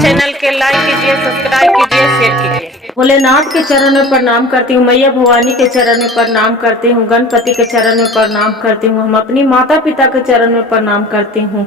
Channel के like कीजिए, subscribe कीजिए, शेयर कीजिए। भोलेनाथ के चरण में प्रणाम करती हूँ, मैया भवानी के चरण में प्रणाम करती हूँ, गणपति के चरण में प्रणाम करती हूँ, हम अपनी माता पिता के चरण में प्रणाम करती हूँ।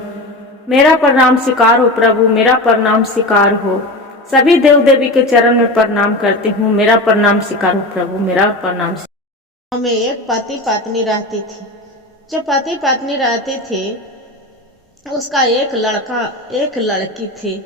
मेरा प्रणाम स्वीकार हो प्रभु, मेरा प्रणाम स्वीकार हो। सभी देव देवी के चरण में प्रणाम करती हूँ, मेरा प्रणाम स्वीकार हो प्रभु, मेरा प्रणाम। में एक पति पत्नी रहती थी। जो पति पत्नी रहती थी उसका एक लड़का एक लड़की थी।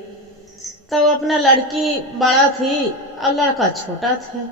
तब अपना लड़की बड़ा थी और लड़का छोटा था।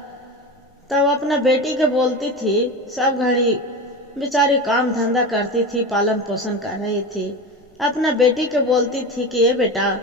तब अपना बेटी के बोलती थी, सब घड़ी बेचारी काम धंधा करती थी, पालन पोषण कर रही थी। अपना बेटी के बोलती थी कि ये बेटा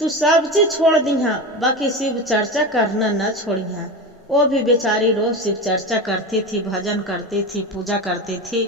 तू सब चीज छोड़ दिहा, बाकी शिव चर्चा करना न छोड़िहा। वो भी बेचारी रोज शिव चर्चा करती थी, भजन करती थी, पूजा करती थी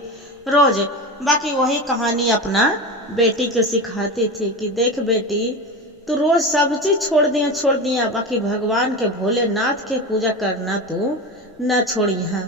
रोज। बाकी वही कहानी अपना बेटी के सिखाती थी कि देख बेटी तू रोज सब चीज छोड़ दिया, बाकी भगवान के भोलेनाथ के पूजा करना तू न छोड़िहा।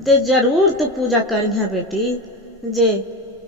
दे जरूर तू पूजा करिहा बेटी, जे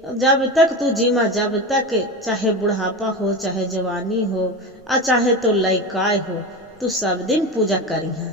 जब तक तू जीमा, जब तक चाहे बुढ़ापा हो, चाहे जवानी हो, और चाहे तो लइकाए हो, तू सब दिन पूजा करिहा।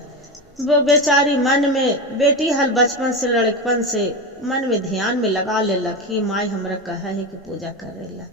वो बेचारी मन में बेटी हल बचपन से लड़कपन से मन में ध्यान में लगा ले लखी माई हमरा कहा है कि पूजा करेला।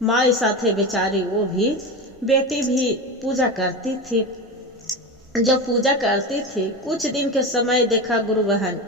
माई साथे बेचारी वो भी बेटी भी पूजा करती थी। जब पूजा करती थी कुछ दिन के समय देखा गुरु बहन,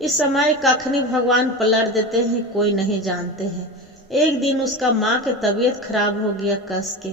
इस समय कखनी भगवान पलट देते हैं कोई नहीं जानते हैं। एक दिन उसका माँ के तबीयत खराब हो गया कस के।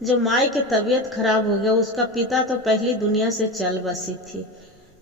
जो माई के तबीयत खराब हो गया, उसका पिता तो पहली दुनिया से चल बसी थी,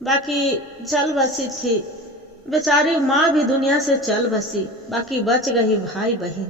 बाकी चल बसी थी बेचारी माँ भी दुनिया से चल बसी, बाकी बच गई भाई बहन।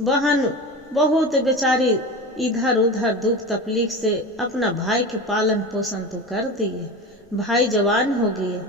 बहन बहुत बेचारी इधर उधर दुख तकलीफ से अपना भाई के पालन पोषण तो कर दिए। भाई जवान हो गए।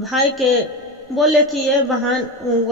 भाई के बोले कि ये बहन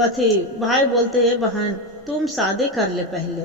थी, भाई बोलते ये बहन तुम शादी कर ले, पहले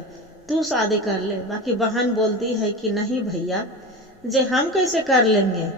तू शादी कर ले। बाकी बहन बोलती है कि नहीं भैया, जे हम कैसे कर लेंगे,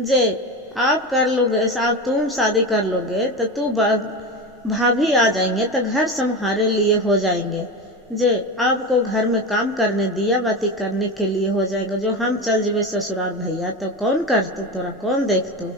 जे आप कर लोगे, साहब तुम शादी कर लोगे तो तू भाभी आ जाएंगे तो घर संभालने लिए हो जाएंगे, जे आपको घर में काम करने दिया बाती करने के लिए हो जाएगा। जो हम चल जेबे ससुराल भैया तो कौन करते, तोरा कौन देखतो।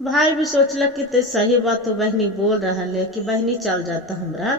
भाई भी सोचलक कि ते सही बात तो बहनी बोल रहा है कि बहनी चल जाता, हमरा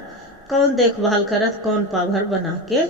कौन देखभाल करत, कौन पाभर बना के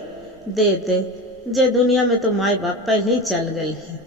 देते, जे दुनिया में तो माई बाप पहले ही चल गए है।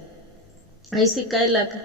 ऐसी कैलक।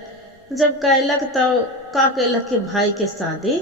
जब कैलक तो का कैलक कि भाई के शादी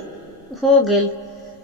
हो गेल।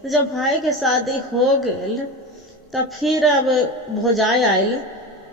जब भाई के शादी हो गेल तब फिर अब भोजाई आयल।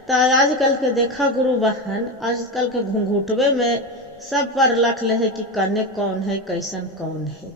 तो आजकल के देखा गुरु बहन, आजकल के घूंघूटवे में सब पर लख ले है कि कने कौन है, कैसन कौन है,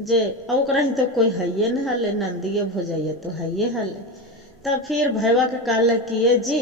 जे ओकरा ही तो कोई है न हले, नंदिए भोजाइए तो है हले। तब फिर भैया के कहल कि ये जी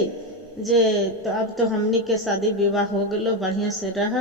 जे तो अब तो हमनी के शादी विवाह हो गलो, बढ़िया से रह,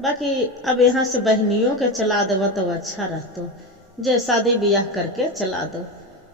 बाकी अब यहाँ से बहनियों के चला देव तो अच्छा रहतो, जे शादी ब्याह करके चला दो।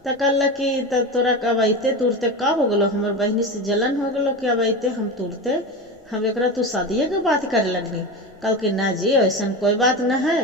तो कहल कि तोरा अब अते तुरते का हो गलो, हमार बहनी से जलन हो गलो कि अब अते हम तुरते हम एक तू शादिये के बात करे लगनी। कल कि ना जी ऐसा कोई बात न है,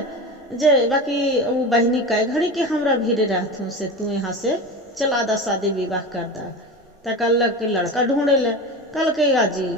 जे बाकी वो बहनी कई घड़ी के हमरा भीड़े रहतू से तू यहाँ से चला दा, शादी विवाह कर दा। तो कहल कि लड़का ढूंढे ले। कल के जी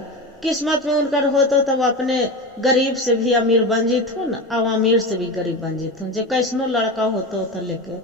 किस्मत में उनकर हो तो अपने गरीब से भी अमीर बन जीतू न, अब अमीर से भी गरीब बन जीतू, जे कैसनो लड़का होतो तो लेके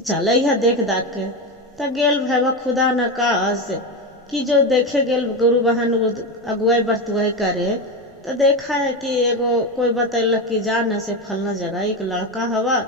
चल है देख दाख के। तो गेल भैया खुदा न काश कि जो देखे गेल गुरु बहन अगुआई बरतुआई करे, तो देखा है कि एगो कोई बतैलक कि जान से फलना जगह एक लड़का हवा,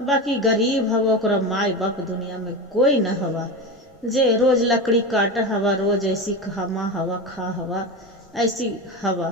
बाकी गरीब हवा, ओकरा माई बाप दुनिया में कोई न हवा, जे रोज लकड़ी काट हवा, रोज ऐसी खामा हवा खा हवा, ऐसी हवा।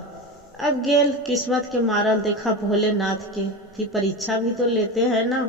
अब गेल किस्मत के मारल, देखा भोलेनाथ के भी परीक्षा भी तो लेते हैं ना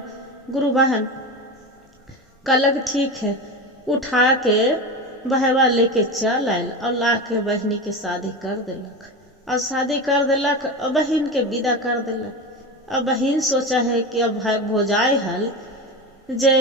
गुरु बहन। कलक ठीक है, उठा के बहवा लेके चल आयल और ला के बहनी के शादी कर दिलक, और शादी कर दिलक और बहन के विदा कर दिलक। अब बहन सोचा है कि अब भोजाई हल, जे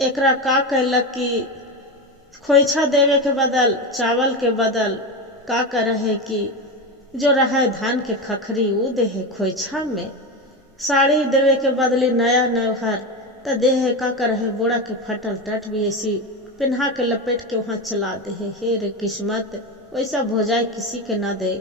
एकरा का कहलक कि खोइछा देवे के बदल, चावल के बदल का करे है कि जो रहे धान के खखरी ऊ दे है खोइछा में, साड़ी देवे के बदले नया नौहर तो देह का कर है बोड़ा के फटल टट भी ऐसी पिन्हा के लपेट के वहाँ चला दे। हे रे किस्मत, वैसा भौजाई किसी के ना दे।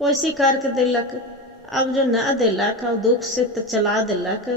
वैसी करके दिलक। अब जो ना दिलक अब दुख से तो चला दिलक।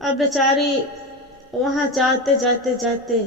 अब बेचारी वहाँ जाते जाते जाते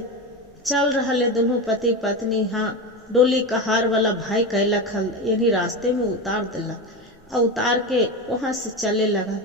चल रहा ले दोनों पति पत्नी। हाँ, डोली कहार वाला भाई कैलक हल यही रास्ते में उतार दिला और उतार के वहाँ से चले लगा।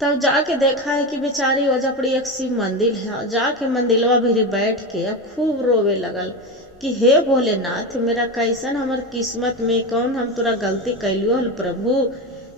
तब जाके देखा है कि बेचारी वजपड़ी एक शिव मंदिर है और जाके मंदिरवा भी बैठ के खूब रोवे लगल कि हे भोलेनाथ, मेरा कैसन हमर किस्मत में कौन हम तोरा गलती कैलियो हल प्रभु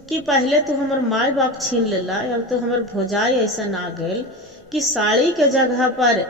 कि पहले तो हमर माई बाप छीन लेला। अब तो हमर भौजाई ऐसा आ गल कि साड़ी के जगह पर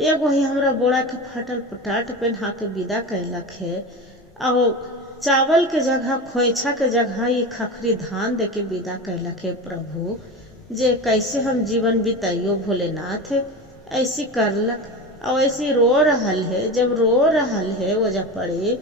एगो ही हमरा बोरा के फटल पटाट पहना के विदा कैलक है और चावल के जगह खोइछा के जगह ये खखरी धान दे के विदा कैलक है। प्रभु जे कैसे हम जीवन बिताइयो भोलेनाथ, ऐसी करलक और ऐसी रो रहल है। जब रो रहल है वजह पड़े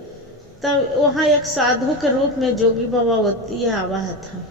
तब वहाँ एक साधु के रूप में जोगी बाबा होती आवा था।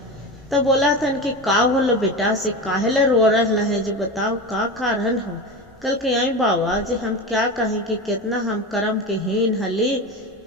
तब बोला था कि का होलो बेटा से काहेला रो रहा है, जो बताओ का कारण हो। कल के आई बाबा जे हम क्या कहें कि कितना हम कर्म के हीन हली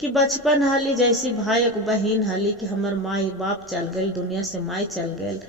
कि बचपन हली जैसी भाई एक बहन हली कि हमर माई बाप चल गए दुनिया से, माई चल गए।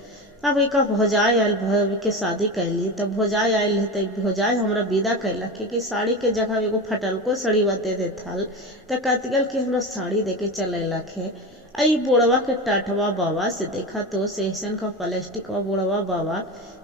अब एक भौजाई आयल के शादी कैली तब भौजाई आयल है तब भौजाई हमरा विदा कैलक कि साड़ी के जगह एगो फटलको साड़ी बते दे थल तो कतिगल कि हमरा साड़ी दे के चलेलक है। आई बोड़वा के टाटवा बाबा से देखा तो सेशन का प्लास्टिक का बोड़वा बाबा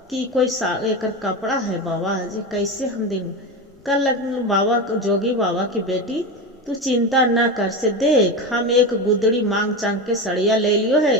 कि कोई एक कपड़ा है बाबा जी कैसे हम दिन कल बाबा जोगी बाबा की बेटी तू चिंता ना कर से देख हम एक गुदड़ी मांग चांग के सड़िया ले लियो है,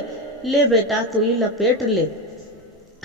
ले बेटा तू ही लपेट ले,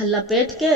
लपेट के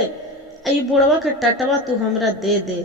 आई बुढ़वा के टटवा तू हमरा दे दे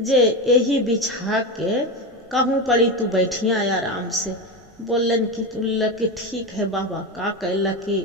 जे यही बिछा के कहूँ पड़ी तू बैठिया आराम से। बोलन कि ठीक है बाबा। का कैला कि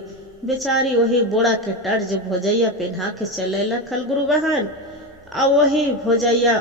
बेचारी वही बोड़ा के टर जो भोजैया पहना के चले लखल गुरु बहन आ वही भोजैया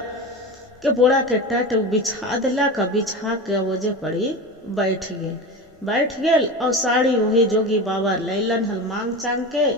के बोड़ा के टट बिछा दिलक, बिछा के वजह पड़ी बैठ गेल और साड़ी वही जोगी बाबा लैलन हल मांग चांग के।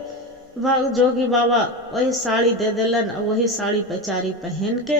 जोगी बाबा वही साड़ी दे दिलन और वही साड़ी बेचारी पहन के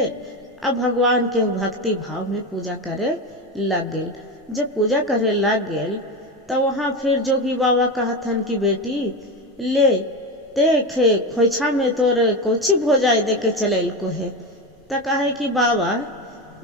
अब भगवान के भक्ति भाव में पूजा करे लग गेल। जब पूजा करे लग गेल तो वहाँ फिर जोगी बाबा कहथन कि बेटी ले देखे खोइछा में तोर कोची भोजाई दे के चलल को है। तो कहे कि बाबा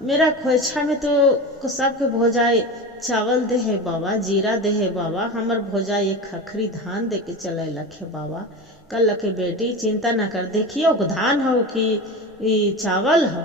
मेरा खोइछा में तो सबके भोजाई चावल दे है बाबा, जीरा दे है बाबा, हमर भोजाई एक खखरी धान दे के चलैलक है बाबा। कल के बेटी चिंता न कर, देखियो धान हो कि चावल हो।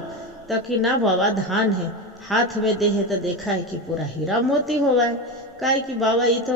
तो कि ना बाबा धान है, हाथ में दे है तो देखा है कि पूरा हीरा मोती होगा है। कहे कि बाबा ये तो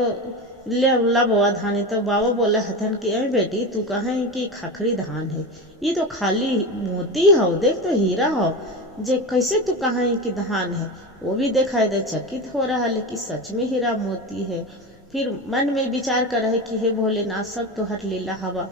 ले ला बाबा धान है। तो बाबा बोला हथन कि अरे बेटी तू कहे कि खखरी धान है, ये तो खाली मोती हो, देख तो हीरा हो जे कैसे तू कहे कि धान है। वो भी देखा दे चकित हो रहा है कि सच में हीरा मोती है। फिर मन में विचार कर रहे कि हे भोलेनाथ सब तो हर लीला हवा।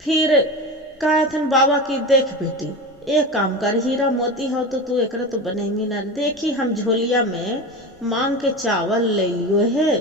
फिर कहथन बाबा की देख बेटी एक काम कर, हीरा मोती हो तो तू एक तो बनेगी ना। देखी हम झोलिया में मांग के चावल ले लियो है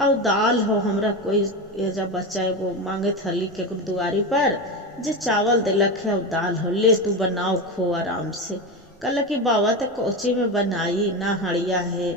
और दाल हो, हमरा कोई जब बच्चा एगो मांगे थली के दुआरी पर जे चावल दिलक है और दाल हो, ले तू बनाओ खो आराम से। कल कि बाबा तो कोची में बनाई, ना हड़िया है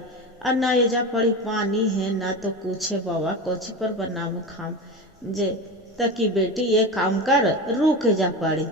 और ना एजा पड़ी पानी है ना तो कुछ है बाबा, कोची पर बनाम खाम जे। तकी बेटी ये काम कर, रुक जा पड़ी।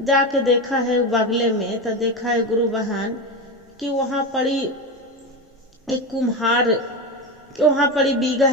जाके देखा है बगले में तो देखा है गुरु बहन कि वहाँ पड़ी एक कुम्हार, वहाँ पड़ी बीगा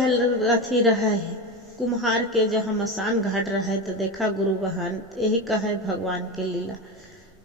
अथी रहा है कुम्हार के जहाँ मसान घाट रहा है। तो देखा गुरु बहन यही कहा है भगवान के लीला,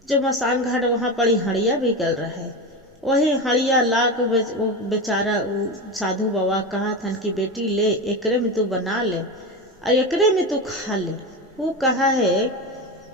जो मसान घाट वहाँ पड़ी हड़िया बिगल रहा है, वही हड़िया ला के बेचारा साधु बाबा कहा था कि बेटी ले एकरे में तू बना ले और एकरे में तू खा ले। वो कहा है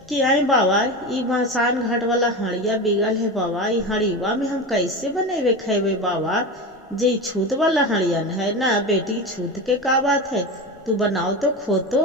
कि आई बाबा ये मसान घाट वाला हड़िया बिगल है बाबा, ये हड़िया में हम कैसे बनेबे खेबे बाबा, जे छूत वाला हड़िया है ना बेटी, छूत के का बात है, तू बनाओ तो खो तो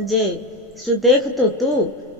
जे सु देख तो तू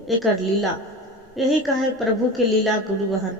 एक लीला। यही कहे प्रभु के लीला गुरु बहन।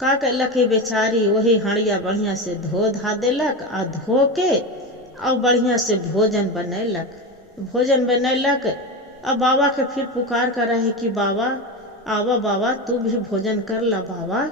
का कैलक बेचारी वही हड़िया बढ़िया से धो धा देलक आ धो के और बढ़िया से भोजन बनैलक। अब बाबा के फिर पुकार कर रहे कि बाबा आवा बाबा तू भी भोजन कर ला बाबा।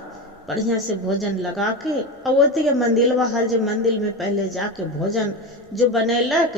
बढ़िया से भोजन लगा के और वो के मंदिलवा हल जो मंदिर में पहले जाके भोजन जो बनैलक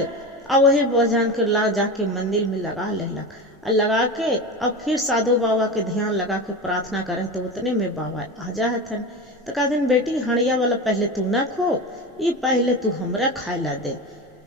और वही भोजन के ला जाके मंदिर में लगा लेलक और लगा के अब फिर साधु बाबा के ध्यान लगा के प्रार्थना करे तो उतने में बाबा आ जा हथन। तो कहते बेटी हड़िया वाला पहले तू न खो, ये पहले तू हमरा खाए ला दे।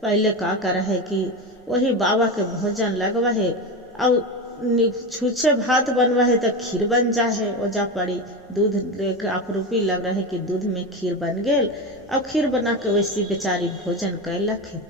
पहले का कर है कि वही बाबा के भोजन लगवा है और छूछे भात बनवा है तो खीर बन जा है। वो जा पड़ी दूध लेकर अपरूपी लग रहा है कि दूध में खीर बन गेल। अब खीर बना के वैसी बेचारी भोजन कैलक है।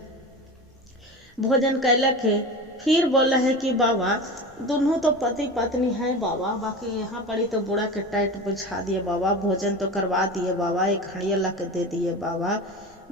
भोजन कैलक है फिर बोला है कि बाबा दोनों तो पति पत्नी है बाबा, बाकी यहाँ पड़ी तो बुढ़ा के टाइट बिछा दिए बाबा, भोजन तो करवा दिए बाबा, एक हड़िया ला के दे दिए बाबा,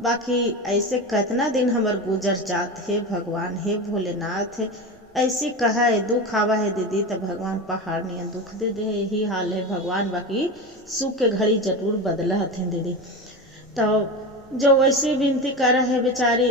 बाकी ऐसे कितना दिन हमार गुजर जात है भगवान है भोलेनाथ। ऐसी कहा है दुख आवा है दीदी तो भगवान पहाड़ नहीं दुख दे दे, यही हाल है भगवान, बाकी सुख के घड़ी जरूर बदला हथिन दीदी। तो जो वैसी विनती करा है बेचारी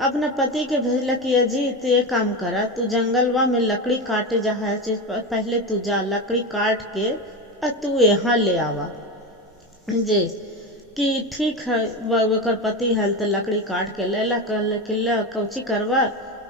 अपना पति के भेजला कि अजी तू ये काम करा, तू जंगलवा में लकड़ी काटे जा है, पहले तू जा लकड़ी काट के और तू यहाँ ले आवा। जे कि ठीक है वकर पति हल तो लकड़ी काट के लेला किला कौची करवा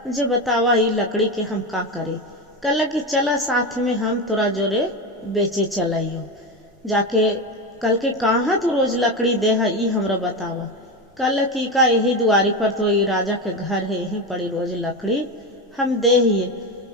जे बतावा ये लकड़ी के हम का करे। कल कि चला साथ में हम तोरा जोरे बेचे चलाइयो, जाके कल के कहाँ तू रोज लकड़ी दे है ये हमरा बतावा। कल की का यही दुआरी पर तो ये राजा के घर है, यही पड़ी रोज लकड़ी हम दे ही।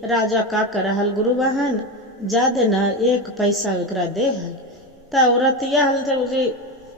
राजा का करहल गुरु बहन ज्यादा न एक पैसा एकरा दे हल। त औरत यह हल तो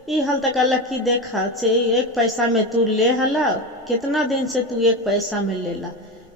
ई हल तक अलग की देखा से एक पैसा में तू ले हला, कितना दिन से तू एक पैसा में लेला।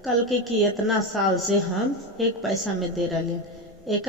कल के कि इतना साल से हम एक पैसा में दे रहे एक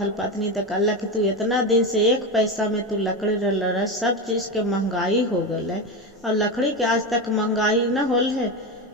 थल पत्नी तक अल्लाह कि तू इतना दिन से एक पैसा में तू लकड़ी रह, सब चीज के महंगाई हो गए और लकड़ी के आज तक महंगाई न होल है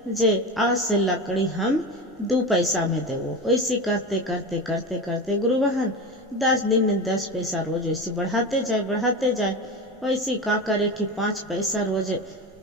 जे आज से लकड़ी हम 2 पैसा में देवो। वैसे करते करते करते करते गुरु बहन 10 दिन में 10 पैसा रोज वैसे बढ़ाते जाए। वैसे का करे कि 5 पैसा रोज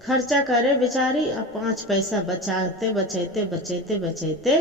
खर्चा करे बेचारी और 5 पैसा बचाते बचेते बचेते बचेते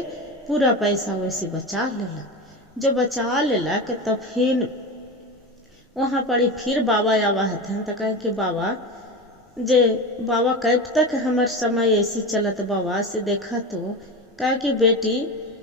पूरा पैसा वैसे बचा लेला। जो बचा लेला के तब फिर वहाँ पड़ी फिर बाबा आवा हथन तो कहे कि बाबा जे बाबा कब तक हमार समय ऐसी चलत बाबा से देखा तो कहे कि बेटी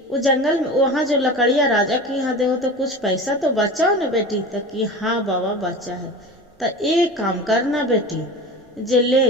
वो जंगल में वहाँ जो लकड़िया राजा के यहाँ दे हो तो कुछ पैसा तो बचाओ न बेटी। तो कि हाँ बाबा बचा है। तो एक काम करना बेटी जे ले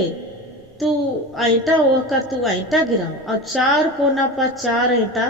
तू ईंटा होकर तू ईंटा गिराओ और 4 कोना पर 4 ईंटा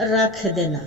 रख देना,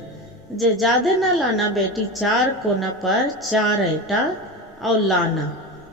जे ज्यादा ना लाना बेटी, 4 कोना पर 4 ईंटा और लाना।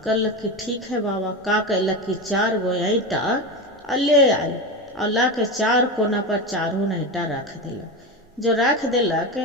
कल कि ठीक है बाबा। का कहल कि 4 गो ईंटा ले आई और ला के 4 कोना पर 4 ईंटा रख दिलक। जो रख दिलक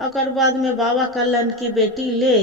और बाद में बाबा कहलन कि बेटी ले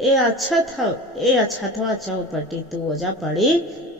ए अक्षतवा चौपटी तू ओजा पड़ी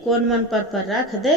कोन मन पर रख दे।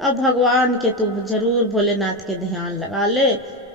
अब भगवान के तू जरूर भोलेनाथ के ध्यान लगा ले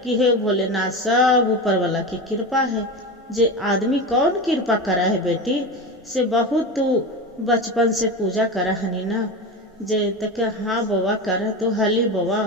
कि हे भोलेनाथ सब ऊपर वाला की कृपा है। जे आदमी कौन कृपा करा है बेटी से बहुत तू बचपन से पूजा करा हनी ना, जे तक हाँ बवा कर तो हली बवा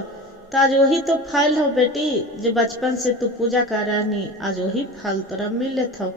तो आज वही तो फल हो बेटी, जे बचपन से तू पूजा करा नहीं आज वही फल तोरा मिले था।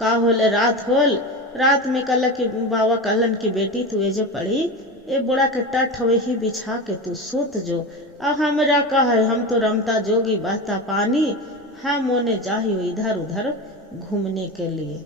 का होले रात में कल कि बाबा कहलन कि बेटी तू ये जो पड़ी ए बुढ़ा के टट वही बिछा के तू सूत जो। आ हमरा कहे हम तो रमता जोगी बहता पानी, हम मोने जाही इधर उधर घूमने के लिए।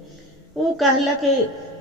वो कहला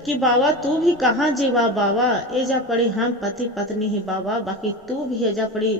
कि बाबा तू भी कहाँ जीवा बाबा, ए जा पड़ी हम पति पत्नी ही बाबा, बाकी तू भी एजा पड़ी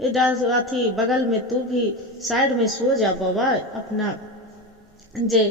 अथी बगल में तू भी साइड में सो जा बाबा अपना। जे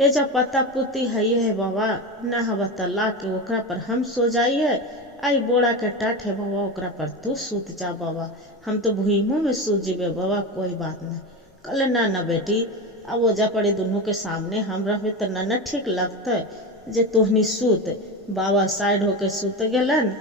एजा पत्ता पुती है बाबा न हवा तला के ओकरा पर हम सो जाइए। आई बोड़ा के टट है बाबा ओकरा पर तू सूत जा बाबा, हम तो भूमो में सूत जीवे बाबा कोई बात नहीं। कल ना बेटी अब वो जा पड़े दोनों के सामने हम रहे तो न ठीक लगते जे तोहनी सूत। बाबा साइड होके सूत गेलन।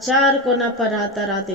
4 कोना पर रात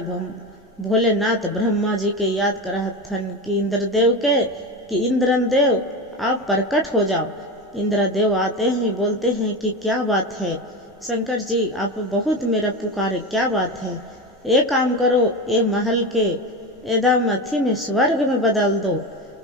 भोलेनाथ ब्रह्मा जी के याद करहथन कि इंद्रदेव के कि इंद्रन देव आप प्रकट हो जाओ। इंद्रदेव आते हैं बोलते हैं कि क्या बात है शंकर जी आप बहुत मेरा पुकारे, क्या बात है, एक काम करो ये महल के एकदम अथी में स्वर्ग में बदल दो।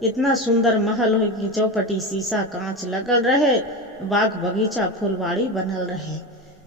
इतना सुंदर महल हो कि चौपटी शीशा कांच लगल रहे, बाग बगीचा फुलवाड़ी बनल रहे।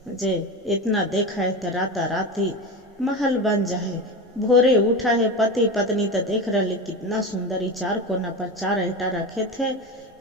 जे इतना देखा है तो राता राती महल बन जाए। भोरे उठा है पति पत्नी तो देख रहे कितना सुंदर, चार कोना पर चार ईटा रखे थे,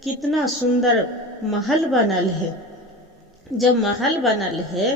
कितना सुंदर महल बनल है। जब महल बनल है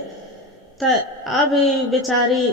तो अब बेचारी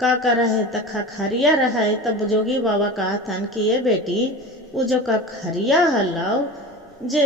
का कर रहे त खरिया रहे। तब जोगी बाबा कहा था कि ये बेटी वो जो का खरिया हलाओ जे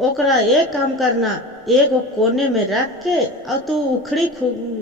ओकरा एक काम करना, एक कोने में रख के और तू उखड़ी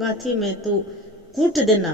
अथी में तू कूट देना।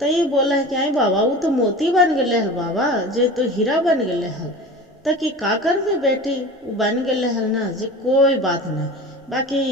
तो ये बोला है कि आई बाबा वो तो मोती बन गए हल बाबा, जे तो हीरा बन गए हल। तो कि काकर में बेटी वो बन गए हल ना, जे कोई बात नहीं, बाकी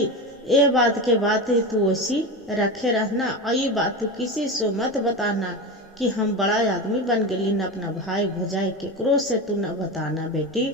ये बात के बात तू वैसी रखे रहना और ये बात तू किसी से मत बताना कि हम बड़ा आदमी बन गए न, अपना भाई भुजाई केकरो से तू न बताना बेटी।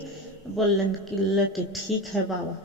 बोलन कि ठीक है बाबा।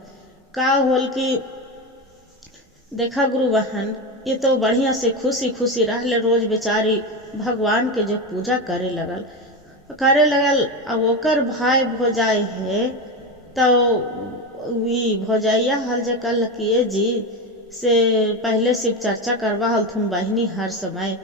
का होल कि देखा गुरु बहन ये तो बढ़िया से खुशी खुशी रहले, रोज बेचारी भगवान के जो पूजा करे लगल अब ओकर भाई भोजाई है तो भोजैया हल जे कल किए जी से पहले शिव चर्चा करवा हलथुन बहनी हर समय,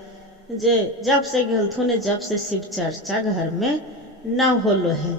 जे जब से गलथुन जब से शिव चर्चा घर में न होलो है।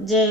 जे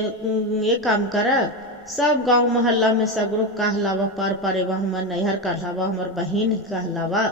ये काम करा सब गांव मोहल्ला में सगरो कहलावा, पर परेवा हमर नैहर कहलावा, हमर बहिन कहलावा,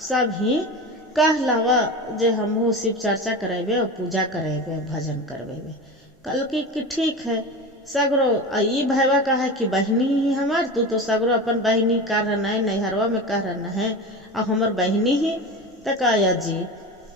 सब ही कहलावा जे हमहू शिव चर्चा करेबे और पूजा करेबे भजन करवेबे। कल की ठीक है सगरो ई भैया कहा कि बहनी ही हमार, तू तो सगरो अपन बहनी कह रहना है, नैहरवा में कह रहना है और हमर बहनी ही तकाया जी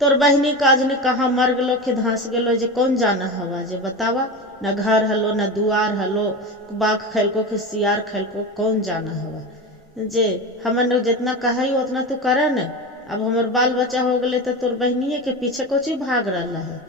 तोर बहनी का आज ने कहाँ मर गलो कि धंस गलो, जे कौन जाना हवा, जे बतावा। न घर हलो न दुआर हलो, बाघ खेलको कि सियार खेलको, कौन जाना हवा। जे हमन जितना कहा उतना तू करा न। अब हमर बाल बच्चा हो गए तो तोर बहनिए के पीछे कोची भाग रहा है।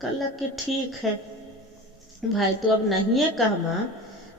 कल कि ठीक है भाई तू अब नहीं कहमा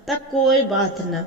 त कोई बात न।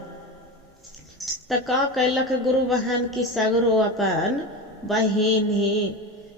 त का कैलक गुरु बहन की सगरो अपन बहन ही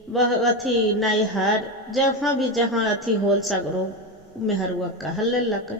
वह अथी नैहर जहाँ भी जहाँ अथी होल सगरो मेहरुआ कह लेलक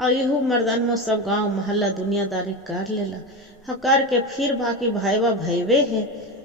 और यहू मर्दन में सब गांव मोहल्ला दुनियादारी कर लेलक। करके फिर बाकी भाईवा भैवे है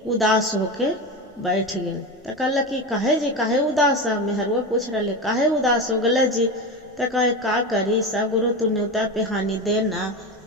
उदास होके बैठ गए। तो कहलक कि काहे जी काहे उदास है, मेहरुआ पूछ रहे काहे उदास हो गले जी। तो कहे का करी सब गुरु तू न्योता पे हानि देना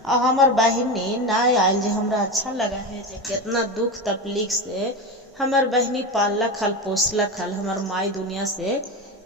और हमार बहनी ना आयल जे हमरा अच्छा लगा है, जे कितना दुख तकलीफ से हमार बहनी पालक हल पोसलक हल, हमार माई दुनिया से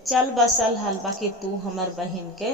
चल बसल हल, बाकी तू हमार बहन के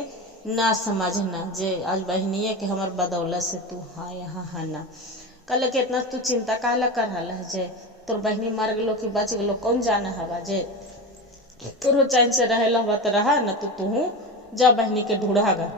ना समझना जे आज बहनिए के हमार बदौलत से तू हाँ यहाँ है ना। कल के इतना तू चिंता काला कर हल है, जे तोर बहनी मर गलो कि बच गलो कौन जाना हवा, जे तोरो चैन से रहे हवा तो रहा न, तो तू जा बहनी के ढूंढागा।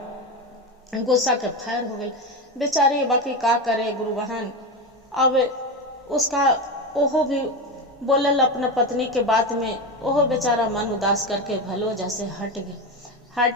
गुस्सा के फायर हो गई बेचारी, बाकी का करे गुरु बहन। अब उसका ओहो भी बोलल अपना पत्नी के बात में, ओहो बेचारा मन उदास करके भलो जैसे हट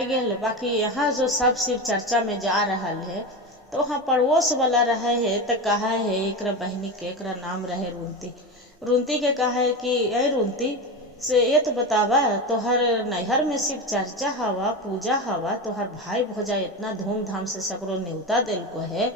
गए। बाकी यहाँ जो सब शिव चर्चा में जा रहा है तो वहाँ पड़ोस वाला रहे है तो कहा है एक बहनी के एक नाम रहे रुंती के कहा है कि ए रुंती से ये तो बतावा तोहर नैहर में शिव चर्चा हवा पूजा हवा, तोहर भाई भोजा इतना धूमधाम से सगरो न्योता दिल को है,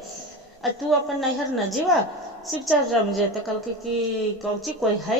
तू अपन नैहर न जीवा शिव चर्चा में जे। तो कल के कि कौची कोई है,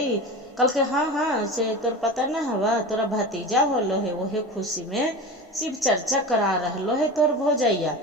कल के हाँ से तोर पता न हवा तोरा भतीजा होलो है, वही खुशी में शिव चर्चा करा रहलो है तोर भोजैया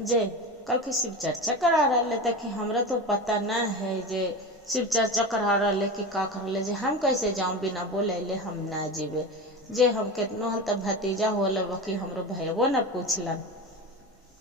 जे। कल के शिव चर्चा करा रहे ताकि हमरा तो पता न है जे शिव चर्चा करा रहे कि का कर ले, जे हम कैसे जाऊं बिना बोले ले हम ना जीवे, जे हम कितनो हल तब भतीजा होल बाकी हमरो भैया न पूछलन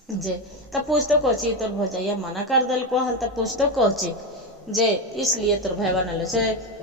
जे। तब पूछ तो कोची तोर भोजैया मना कर दिल को हल, तब पूछ तो कोची जे इसलिए तोर भैया न लो से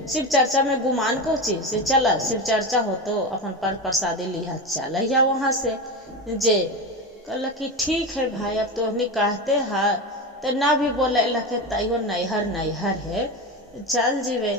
शिव चर्चा में गुमान कोची से चला शिव चर्चा हो तो अपन पर प्रसादी लिया चल या वहाँ से जे। कल कि ठीक है भाई अब तो हमने कहते हैं तो ना भी बोले लगे तैयो नैहर है चल जीवे।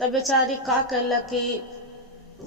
तब बेचारी का कहल कि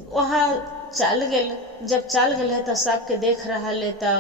वहाँ चल गए। जब चल गए तो सबके देख रहा है तो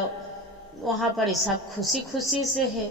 वहाँ पर सब खुशी से है।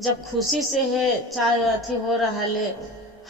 जब खुशी से है चाहे अथी हो रहा है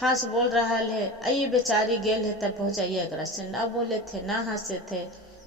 हंस बोल रहा है, आई बेचारी गेल है तब पहुँचाइए अगर से ना बोले थे ना हंसे थे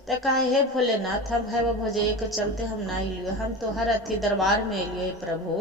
तो कहे हे भोलेनाथ हम है भोजैया के चलते हम ना अलियो, हम तो हर अथी दरबार में अलियो प्रभु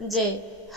जे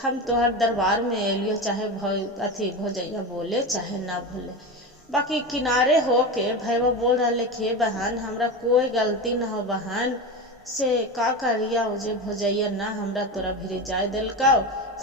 हम तोहर दरबार में एलियो, चाहे भौजैया बोले चाहे ना बोले। बाकी किनारे होके भैया बोल रहा कि बहन हमरा कोई गलती ना हो बहन से का करिया हो जे भौजैया ना हमरा तोरा भिरी जाए दिलका,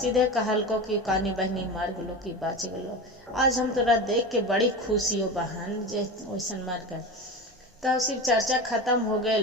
सीधे कहलको कि कानी बहनी मार गलो कि बच गलो। आज हम तोरा देख के बड़ी खुशी हो बहन जे वैसन मर गए। तब सिर्फ चर्चा खत्म हो गए,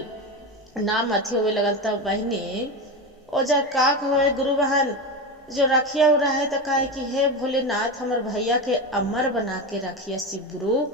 नाम अथी होवे लगल। तब बहनी ओजा का हो गुरु बहन जो रखिया हो रहा है तो कहे कि हे भोलेनाथ हमर भैया के अमर बना के रखिया शिव गुरु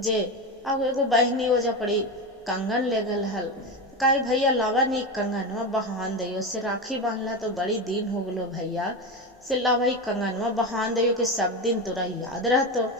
जे। अब एगो बहनी ओजा पड़ी कंगन ले गल हल, कहे भैया लावा नहीं कंगनवा बहान दियो से राखी बांधला तो बड़ी दिन हो गलो भैया से लावा ही कंगनवा बहान दियो कि सब दिन तोरा याद रहतो।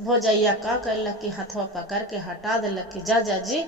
भौजैया का करलक कि हथवा पकड़ के हटा दिलक कि जा जा जी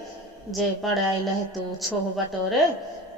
जे पड़ आयल है तू छोह बटोरे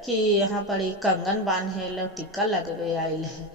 कि यहाँ पर कंगन बांधे लो टिक्का लगवे आयल है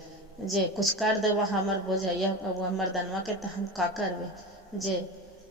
जे कुछ कर देवा हमर भौजैया मर्दनवा के तो हम का करवे जे।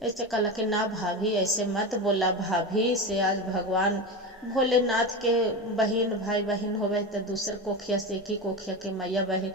ऐसे कहला कि ना भाभी ऐसे मत बोला भाभी से, आज भगवान भोलेनाथ के बहन भाई बहन होवे तो दूसर कोखिया से एक ही कोखिया के मैया बहन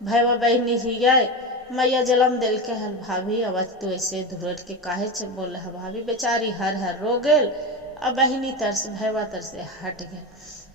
भैया बहनी ही गए मैया जन्म दिल के हल भाभी। अब तू ऐसे धुरट के काहे से बोल है भाभी, बेचारी हर हर रो गेल। अब बहनी तरस भैया तरस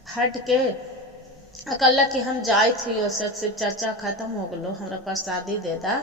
हट के अकल्ला कि हम जाए थी और सिर्फ चर्चा खत्म हो गलो, हमरा प्रसादी दे दा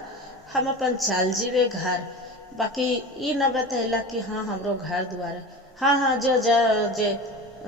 हम अपन चल जीवे घर। बाकी ई न बतैला कि हाँ हमरो घर द्वार हाँ जो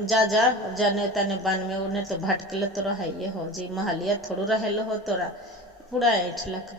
जा जने तने बन में उन्हें तो भटकल तो रहे हो जी, महलिया थोड़ो रहल हो तोरा पूरा ऐठलक।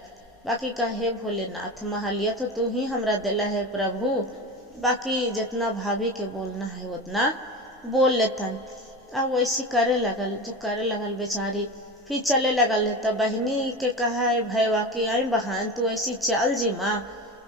बाकी कहे भोलेनाथ महलिया तो तू ही हमरा दिला है प्रभु, बाकी जितना भाभी के बोलना है उतना बोल लेतन। अब वैसी करे लगल जो करे लगल बेचारी फिर चले लगल है। तब बहनी के कहा है भैया कि आई बहन तू ऐसी चल जी माँ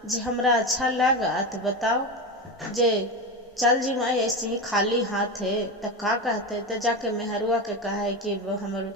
जी हमरा अच्छा लगा तो बताओ जे चल जी माँ ऐसे ही खाली हाथ है तो का कहते। तो जाके मेहरुआ के कहा है कि हमर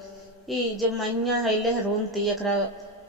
ई जो मैया अले है रोनती एकरा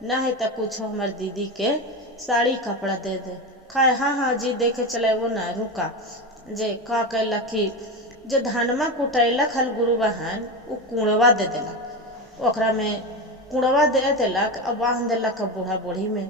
न है तो कुछ हमर दीदी के साड़ी कपड़ा दे दे। खाए हाँ जी देखे चले वो ना रुका जे का कहलक कि जो धनमा कुटैलक हल गुरु बहन वो कुड़वा दे दिलक, ओकरा में कुड़वा दे दिलक और बांध दिलक बूढ़ा बूढ़ी में।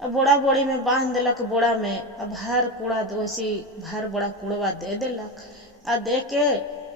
अब बूढ़ा बूढ़ी में बांध दिलक बोड़ा में, अब भर कूड़ा वैसी भर बड़ा कुड़वा दे दिलक आ दे के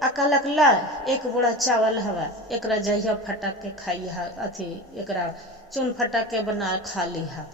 कहलक ला एक बोरा चावल हवा एकरा जहिया फटक के खाई हा अथी एकरा चून फटक के बना खा ली हा।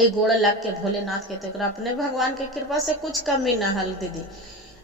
एक गोड़ लग के भोलेनाथ के तो एकरा अपने भगवान के कृपा से कुछ कमी न हल दीदी।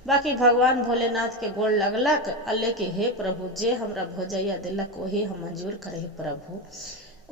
बाकी भगवान भोलेनाथ के गोड़ लगलक अल्ले के हे प्रभु जे हमरा भौजैया दिलक वही हम मंजूर करे प्रभु।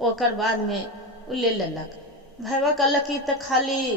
ओकर बाद में उ ले लेलक। भैया कहलक कि तो खाली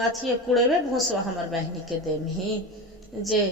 अथी कुड़ेबे भूसवा हमर बहनी के देमही जे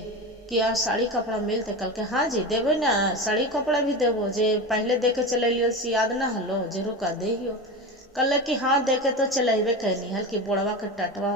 कि यार साड़ी कपड़ा मिलते। कल के हाँ जी देवे ना साड़ी कपड़ा भी देवो जे पहले दे के चलियो से याद ना हलो जे रुका देहियो। कहल कि हाँ दे के तो चलेबे कहनी हल कि बोड़वा के टटवा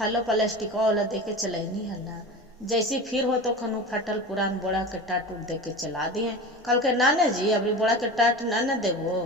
हलो प्लास्टिक वाला दे के चलैनी हल ना जैसी फिर हो तो खनु फटल पुरान बोड़ा के टाट उठ दे के चला दिए। कल के ना जी अबरी बोड़ा के टाट ना देवो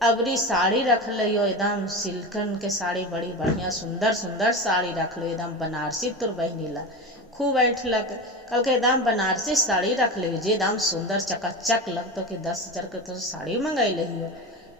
अबरी साड़ी रख लियो एकदम सिल्कन के साड़ी बड़ी बढ़िया सुंदर सुंदर साड़ी रख लो एकदम बनारसी तोर बहनी ला खूब ऐठलक। कल के एकदम बनारसी साड़ी रख लियो जे एकदम सुंदर चकाचक लगतो कि 10,000 के तो साड़ी मंगाई लियो।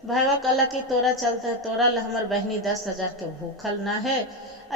भैया कहला कि तोरा चलते तोरा ला हमर बहनी 10,000 के भूखल ना है।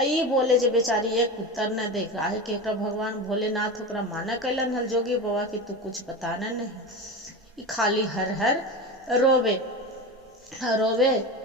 ई बोले जे बेचारी एक उत्तर न दे काहे कि एकरा भगवान भोलेनाथ ओकरा माना कैलन हल जोगी बाबा कि तू कुछ बताना नहीं। ई खाली हर हर रोवे और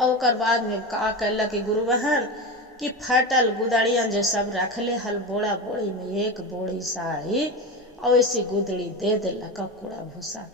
ओकर बाद में का कहला कि गुरु बहन कि फटल गुदड़िया जो सब रखले हल बोड़ा बोड़ी में एक बोड़ी साड़ी और ऐसी गुदड़ी दे दिलक कूड़ा भूसा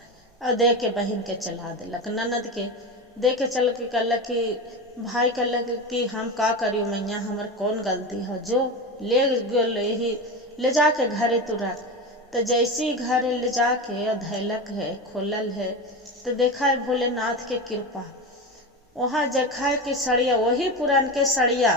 और दे के बहन के चला दिलक। ननद के दे के चल के कहलक कि भाई कहलक कि हम का करियो मैया हमर कौन गलती है जो ले गेल यही ले जाके घरे तू रख। तो जैसी घरे ले जाके धैलक है खोलल है तो देखा है भोलेनाथ के कृपा वहाँ देखा है कि सड़िया वही पुरान के सड़िया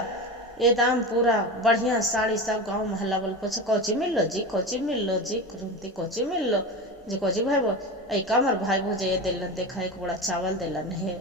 एकदम पूरा बढ़िया साड़ी सब गाँव महला बोल पूछे कौची मिल लो जी कौची मिल लो जी रुमती कौची मिल लो जी कौची भाई वो ऐ कमर भाई भोजे दिलन देखा एक बड़ा चावल दिलन है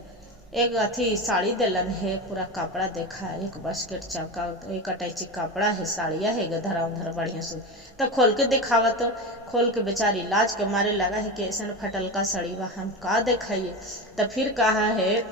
एक अथी साड़ी दिलन है, पूरा कपड़ा देखा है, एक बास्केट चौका, एक अटैची कपड़ा है, साड़िया है गधरा उधर बढ़िया से। तो खोल के दिखावा, तो खोल के बेचारी लाज के मारे लगा है कि ऐसा फटल का सड़ी बा, हम का दिखाइए। तो फिर कहा है,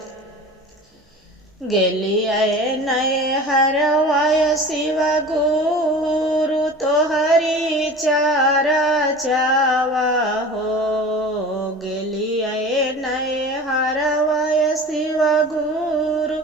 गेली नए हरवाय शिव गुरु तोहरी चारा चावा हो, गेली नए हरवाय शिव गुरु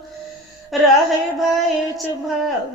रहे भाई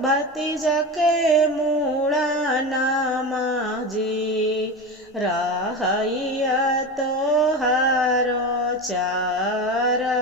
भतीजा के मुड़ा नामा जी, रहैया तोहारो चारा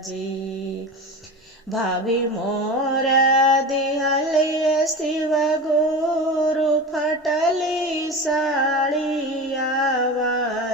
जी। भाभी मोर दिहलिए शिव गुरु फटली साड़िया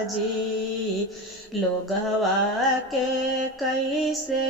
जी, लोगवा के कैसे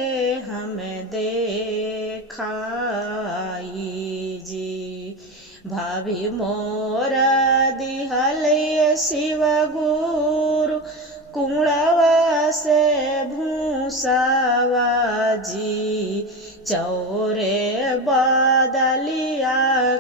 हमें देखाई जी। भाभी मोर दिहलिए शिव गुरु कुड़वा से भूसावा जी, चौरे बदलिया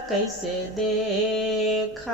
कैसे देखाई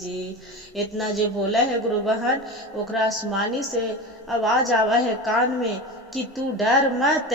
जी। इतना जो बोला है गुरु बहन, ओकरा आसमानी से आवाज आवा है कान में कि तू डर मत,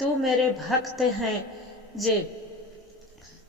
तू मेरे भक्त हैं जे।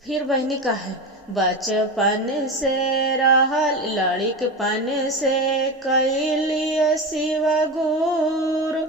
फिर बहनी का है, बचपन से रहल लड़कपन से कैलिए शिव गुरु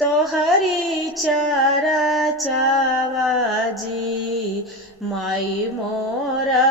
तोहरी चारा चावा जी, माई मोरा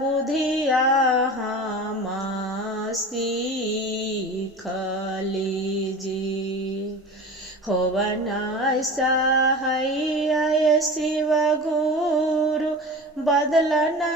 बुधिया हमा सीखली जी। होवना सहाय शिव गुरु बदलना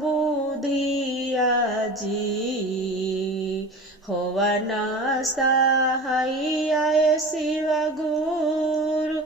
बुधिया जी, होवना सहाय शिव गुरु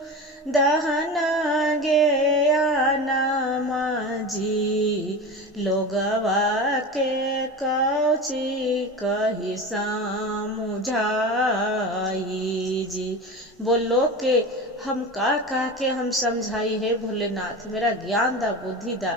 दहना ज्ञाना जी, लोगवा के कौची कही समझाई जी। बोलो के हम का के हम समझाई है भोलेनाथ, मेरा ज्ञान दा बुद्धि दा।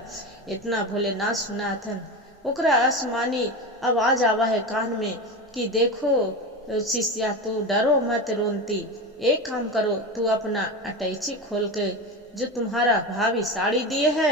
इतना भोलेनाथ सुना थन, ओकरा आसमानी आवाज आवा है कान में कि देखो शिष्या तू डरो मत रोनती, एक काम करो, तू अपना अटैची खोल के जो तुम्हारा भाभी साड़ी दिए है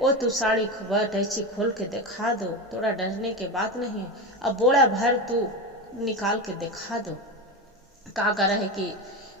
वो तू साड़ी अटैची खोल के दिखा दो, थोड़ा डरने के बात नहीं है। अब बोड़ा भर तू निकाल के दिखा दो। का कर है कि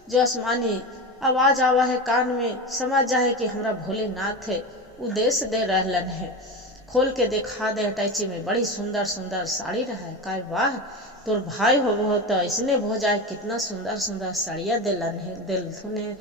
जो आसमानी आवाज आवा है कान में, समझ जाए कि हमरा भोलेनाथ है उद्देश्य दे रहलन है। खोल के दिखा दे, अटैची में बड़ी सुंदर सुंदर साड़ी रहा है। का वाह, तोर भाई हो बहुत ऐसने हो जाए, कितना सुंदर सुंदर साड़िया दिलन है, दिल थुने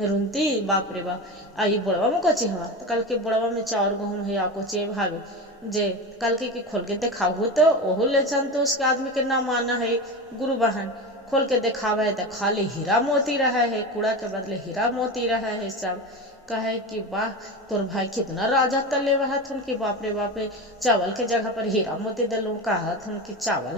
रुनती बाप रे बाप। आई बड़वा में कोची हवा, तो कल के बड़वा में चाउर गहूम है आको चे भाभी जे कल के खोल के दिखाऊ तो ओहू ले तो उसके आदमी के ना माना है। गुरु बहन खोल के दिखावा है तो खाली हीरा मोती रहा है, कूड़ा के बदले हीरा मोती रहा है सब। कहे कि वाह तोर भाई कितना राजा तले वह थुन कि बाप रे बाप, चावल के जगह पर हीरा मोती दिलू, कहा थुन कि चावल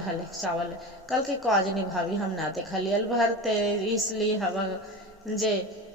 हले चावल। कल के काज नहीं भाभी हम ना देखा लियल भरते, इसलिए हवा जे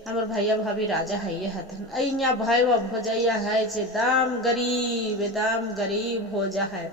हमर भैया भाभी राजा है ये हथन। अइया भाई व भोजैया है जे दाम गरीब हो जा है।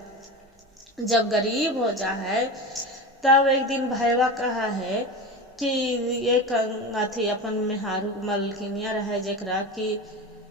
जब गरीब हो जा है तब एक दिन भैया कहा है कि एक अथी अपन मेहारू मलकिनिया रहे जरा कि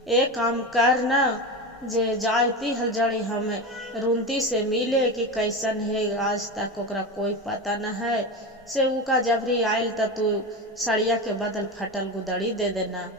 एक काम कर ना, जे जाती हल जड़ी हम रुनती से मिले कि कैसन है, आज तक ओकरा कोई पता न है। से उका जबरी आयल त तू सड़िया के बदल फटल गुदड़ी दे देना,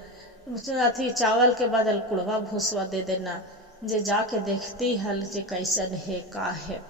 अथी चावल के बदल कुड़वा भूसवा दे देना, जे जाके देखती हल जे कैसन है का है।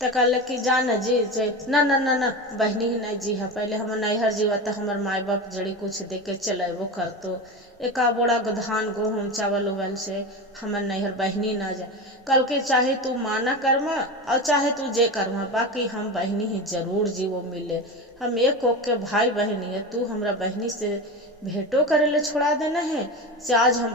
तो कहल कि जान जी जे ना ना ना ना बहनी ही नहीं जी है, पहले हम नैहर जीवा तो हमार माई बाप जड़ी कुछ दे के चलेबो कर तो एका बोड़ा धान गेहूँ चावल उवल से हमार नैहर बहनी ना जाए। कल के चाहे तू माना कर्मा और चाहे तू जे कर्मा, बाकी हम बहनी ही जरूर जीवो मिले। हम एक कोक के भाई बहनी है, तू हमरा बहनी से भेंटो करे ले छोड़ा देना है से आज हम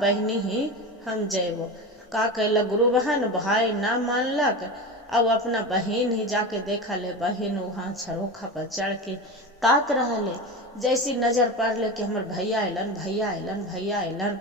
बहनी ही हम जेबो। का कहला गुरु बहन, भाई ना मानलक, अब अपना बहन ही जाके देखा ले। बहन वहाँ झरोखा पर चढ़ के तात रहले। जैसी नजर पड़ले कि हमर भैया अलन भैया अलन भैया अलन,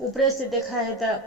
ऊपरे से देखा है तो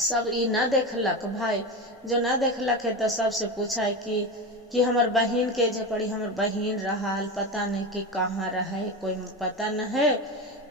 सब ई न देखलक भाई, जो न देखलक है तो सबसे पूछा है कि हमर बहन के जे पड़ी, हमर बहन रहल, पता नहीं कि कहाँ रहे, कोई पता न है।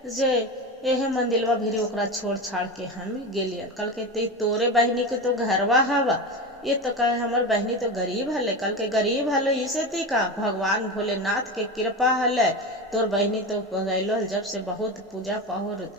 जे एहे मंदिलवा भिरी ओकरा छोड़ छाड़ के हम गेलियन। कल के ते तोरे बहनी के तो घरवा हवा, ये तो कहे हमर बहनी तो गरीब हले। कल के गरीब हले इसे ती का भगवान भोलेनाथ के कृपा हले, तोर बहनी तो गैलो जब से बहुत पूजा पाहोर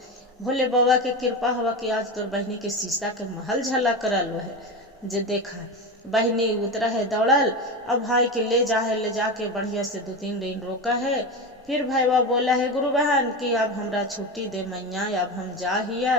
भोले बाबा के कृपा हवा कि आज तोर बहनी के शीशा के महल झलक करल है। जे देखा बहनी उतरा है दौड़ल, अब भाई के ले जाके बढ़िया से 2-3 दिन रोका है। फिर भाईवा बोला है गुरु बहन कि अब हमरा छुट्टी दे मैया, अब हम जा हिया।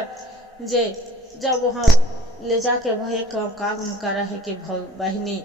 जे जब वहाँ ले जाके वही काम कर है कि बहनी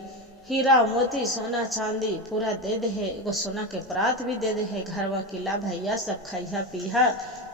हीरा मोती सोना चांदी पूरा दे दे है, एगो सोना के परात भी दे दे है, घरवा किला भैया सब खैया पीहा,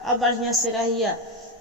अब बढ़िया से रहिया।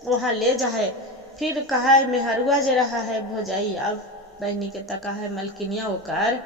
वहाँ ले जाए फिर कहा है मेहरुआ जे रहा है भोजाई, अब बहनी के तका है मलकिनिया ओकर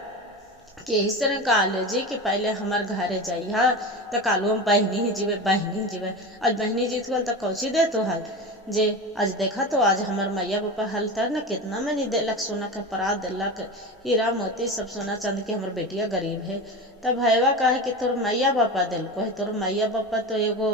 कि इस तरह काले जी कि पहले हमार घरे जाइया, तो कालू हम बहनी ही जीवे आज बहनी जीत गल तो कौची दे तो हल। जे आज देखा तो आज हमार मैया पापा हल तर न कितना मनी देलक, सोना का परात देलक, हीरा मोती सब सोना चांदी के। हमर बेटिया गरीब है। तब भैया कहे कि तोर मैया बापा दिलको है, तोर मैया बापा तो एगो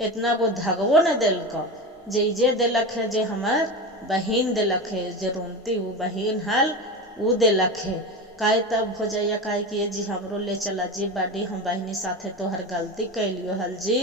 इतना गो धगवो न दिलको, जे दिलक है जे हमार बहन दिलक है, जे रोमती वो बहन हल वो दिलक है। कहे तब हो जाइया कहे कि ये जी हमरो ले चला जी बाडी, हम बहनी साथे तो हर गलती कैलियो हल जी,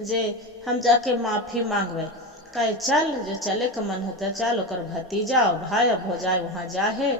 जे हम जाके माफी मांगवे। कहे चल, जो चले का मन होता चल। ओकर भतीजा और भाई अब भोजाई वहाँ जाए,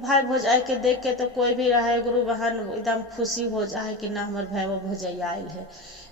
भाई भोजाई के देख के तो कोई भी रहे गुरु बहन एकदम खुशी हो जाए कि ना हमार भाई वो भोजाई आयल है।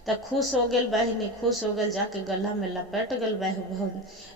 तो खुश हो गल बहनी, खुश हो गल, जाके गला में लपेट गल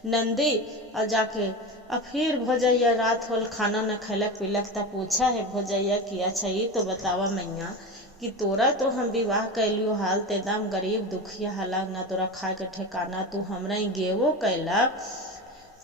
नंदी और जाके अब फिर भोजैया रात होल खाना न खैलक पीलक। तब पूछा है भोजैया कि अच्छा ये तो बतावा मैया कि तोरा तो हम विवाह कैलियो हाल ते एकदम गरीब दुखिया हला, ना तोरा खाए के ठिकाना, तू हमरा ही गेवो कैला,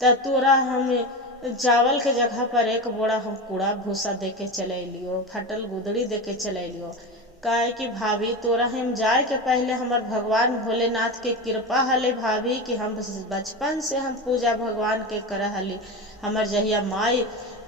तो तोरा हम चावल के जगह पर 1 बोरा हम कूड़ा भूसा दे के चले लियो, फटल गुदड़ी दे के चले लियो। कहे कि भाभी तोरा हम जाए के पहले हमार भगवान भोलेनाथ के कृपा हले भाभी कि हम बचपन से हम पूजा भगवान के कर हली। हमार जहिया माई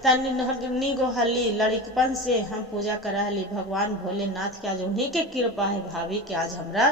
तनी गो हली लड़कपन से हम पूजा कर हली भगवान भोलेनाथ के। आज उन्हीं के कृपा है भाभी कि आज हमरा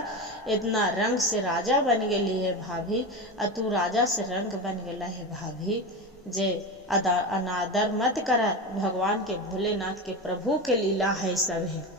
इतना रंग से राजा बन गेली है भाभी, और तू राजा से रंग बन गेला है भाभी। जे अनादर मत करा, भगवान के भोलेनाथ के प्रभु के लीला है सब है।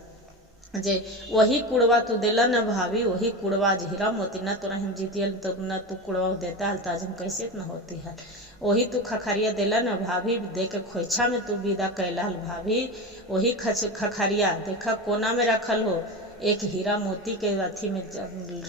जे वही कुड़वा तू दिला न भाभी, वही कुड़वा हीरा मोती न तोरा हम जीतियल तो न तू कुड़वा देता हल, ताज हम कैसे न होती है। वही तू खखरिया दिला न भाभी, दे के खोइछा में तू विदा कैला हल भाभी। वही खखरिया देखा कोना में रखल हो, एक हीरा मोती के अथी में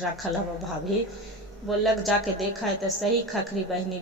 रखल हो भाभी। बोलक जाके देखा है तो सही खखरी बहनी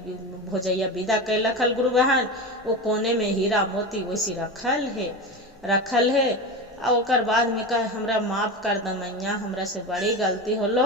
भोजैया विदा कैलक हल गुरु बहन, वो कोने में हीरा मोती वैसी रखल है। और ओकर बाद में कहे हमरा माफ कर द मैया, हमरा से बड़ी गलती होलो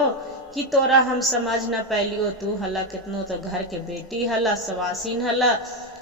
कि तोरा हम समझ न पैलियो, तू हला कितनो तो घर के बेटी हला सवासीन हला,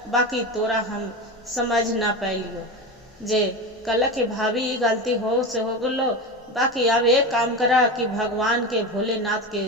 बाकी तोरा हम समझ न पैलियो। जे कल के भाभी ये गलती हो से हो गलो, बाकी अब एक काम करा कि भगवान के भोलेनाथ के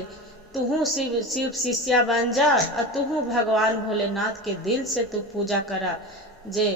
तुहू शिव शिष्या बन जा, और तुहू भगवान भोलेनाथ के दिल से तू पूजा करा। जे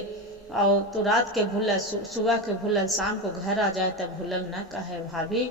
और तू रात के भूलल, सुबह के भूलल, शाम को घर आ जाए तब भूलल न कहे भाभी।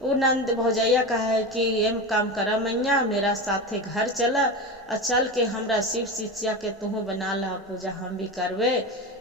वो नंद भौजैया कहे कि एम काम करा मैया, मेरा साथे घर चला, और चल के हमरा शिव शिष्या के तुहू बना ला पूजा, हम भी करवे।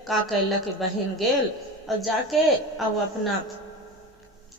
का कैलक बहन गेल और जाके अब अपना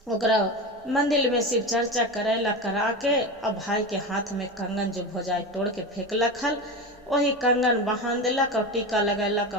ओकरा मंदिर में शिव चर्चा करेला करा के, अब भाई के हाथ में कंगन जो भौजाई तोड़ के फेंकलक हल, वही कंगन बहान दिलक और टीका लगैलक।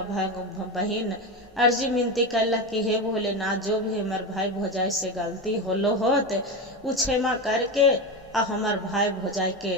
बहन अर्जी मिनती कैलक कि हे भोलेनाथ जो भी हमार भाई भौजाई से गलती होलो होत उ क्षमा करके आ हमार भाई भौजाई के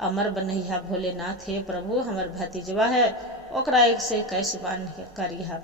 अमर बनैया भोलेनाथ। हे प्रभु हमार भतीजवा है ओकरा 1 से 21 बान करिहा।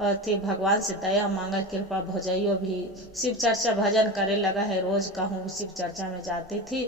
अथी भगवान से दया मांगा, कृपा भौजाइयो भी शिव चर्चा भजन करे लगा है। रोज कहूँ शिव चर्चा में जाती थी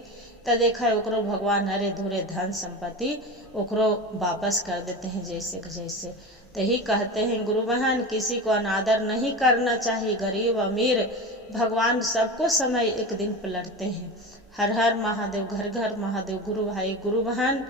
तो देखा है ओकरो भगवान हरे धुरे धन संपत्ति ओकरो वापस कर देते हैं जैसे जैसे। तो ही कहते हैं गुरु बहन, किसी को अनादर नहीं करना चाहिए। गरीब अमीर भगवान सबको समय एक दिन पलटते हैं। हर हर महादेव, घर घर महादेव। गुरु भाई गुरु बहन,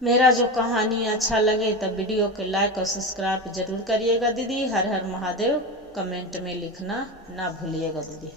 मेरा जो कहानी अच्छा लगे तब वीडियो को लाइक और सब्सक्राइब जरूर करिएगा दीदी। हर हर महादेव कमेंट में लिखना ना भूलिएगा दीदी।